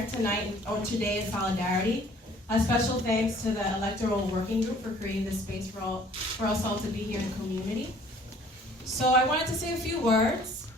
here tonight or today in solidarity. A special thanks to the electoral working group for creating this space for us all to be here in community. So I wanted to say a few words.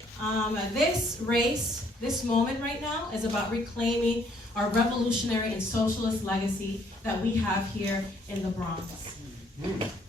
This race, this moment right now is about reclaiming our revolutionary and socialist legacy that we have here in the Bronx.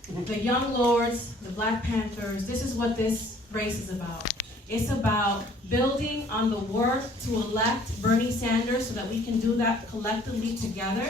The Young Lords, the Black Panthers, this is what this race is about. It's about building on the work to elect Bernie Sanders so that we can do that collectively together.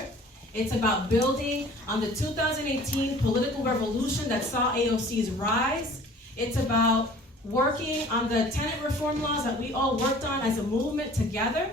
It's about building on the 2018 political revolution that saw AOC's rise. It's about working on the tenant reform laws that we all worked on as a movement together.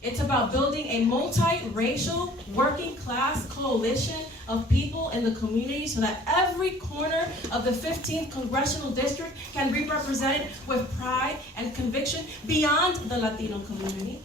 It's about building a multi-racial working class coalition of people in the community so that every corner of the 15th congressional district can be represented with pride and conviction beyond the Latino community.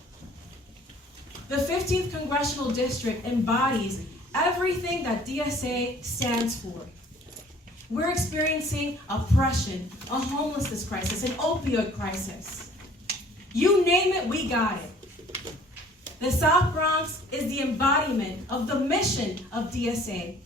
The 15th congressional district embodies everything that DSA stands for. We're experiencing oppression, a homelessness crisis, an opioid crisis. You name it, we got it. The South Bronx is the embodiment of the mission of DSA.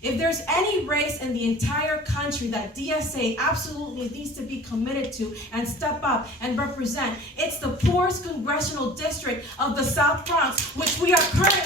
If there's any race in the entire country that DSA absolutely needs to be committed to and step up and represent, it's the poorest congressional district of the South Bronx, which we are currently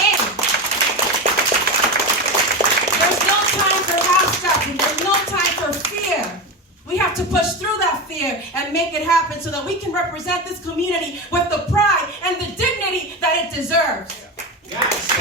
in. There's no time for half-stepping. There's no time for fear. We have to push through that fear and make it happen so that we can represent this community with the pride and the dignity that it deserves. Yes.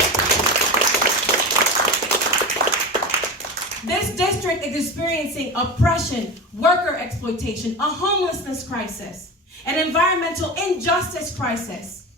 This district is experiencing oppression, worker exploitation, a homelessness crisis, an environmental injustice crisis,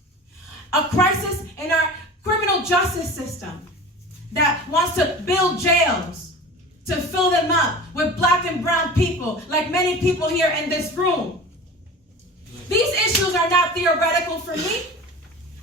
a crisis in our criminal justice system that wants to build jails to fill them up with Black and brown people, like many people here in this room. These issues are not theoretical for me.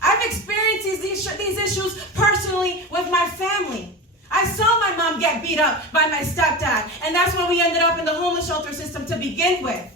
I've experienced these issues personally with my family. I saw my mom get beat up by my stepdad, and that's when we ended up in the homeless shelter system to begin with.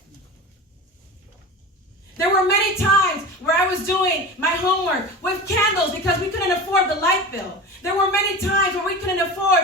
There were many times where I was doing my homework with candles because we couldn't afford the light bill. There were many times where we couldn't afford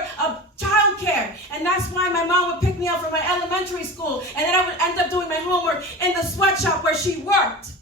childcare, and that's why my mom would pick me up from my elementary school, and then I would end up doing my homework in the sweatshop where she worked.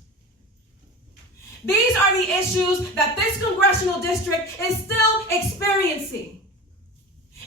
These are the issues that this congressional district is still experiencing.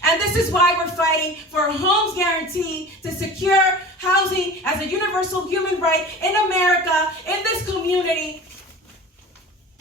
And this is why we're fighting for a homes guarantee to secure housing as a universal human right in America, in this community,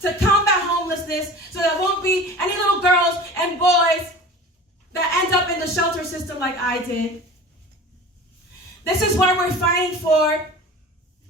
to combat homelessness so there won't be any little girls and boys that end up in the shelter system like I did. This is why we're fighting for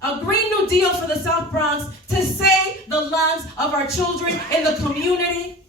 a Green New Deal for the South Bronx to save the lungs of our children in the community.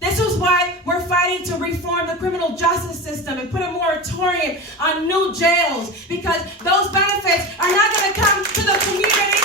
This is why we're fighting to reform the criminal justice system and put a moratorium on new jails, because those benefits are not going to come to the community.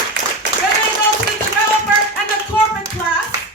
They're going to go to the developer and the corporate class.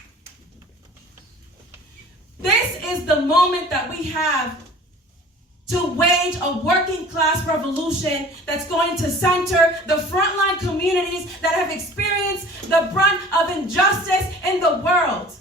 This is the moment that we have to wage a working class revolution that's going to center the frontline communities that have experienced the brunt of injustice in the world.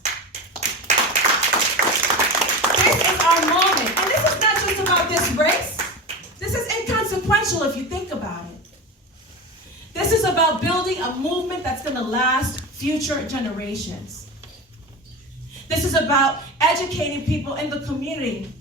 This is our moment. And this is not just about this race. This is inconsequential if you think about it. This is about building a movement that's going to last future generations. This is about educating people in the community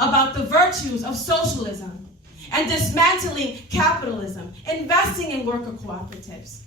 about the virtues of socialism and dismantling capitalism, investing in worker cooperatives,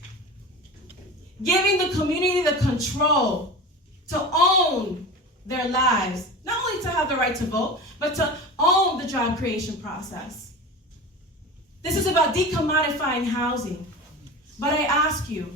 giving the community the control to own their lives, not only to have the right to vote, but to own the job creation process. This is about decommodifying housing. But I ask you,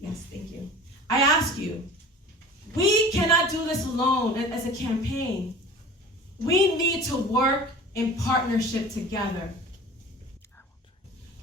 yes, thank you. I ask you, we cannot do this alone as a campaign. We need to work in partnership together.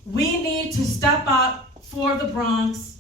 We need to step up for the Bronx.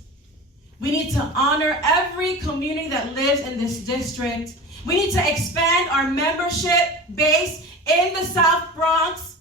We need to honor every community that lives in this district. We need to expand our membership base in the South Bronx.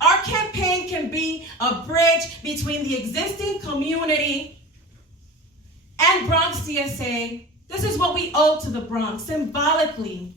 Our campaign can be a bridge between the existing community and Bronx DSA, this is what we owe to the Bronx. Symbolically,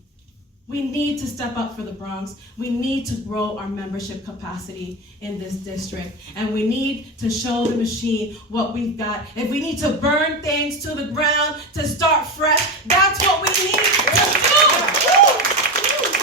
we need to step up for the Bronx. We need to grow our membership capacity in this district. And we need to show the machine what we've got. If we need to burn things to the ground to start fresh, that's what we need to do.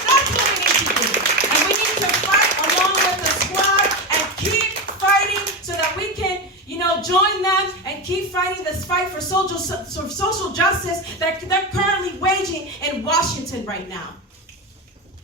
That's what we need to do. And we need to fight along with the squad and keep fighting so that we can, join them and keep fighting this fight for social justice that they're currently waging in Washington right now.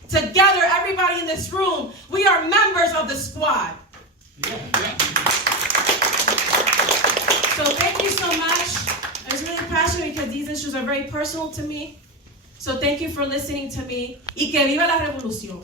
Together, everybody in this room, we are members of the squad. So thank you so much. I was really passionate because these issues are very personal to me. So thank you for listening to me. Y que viva la revolución.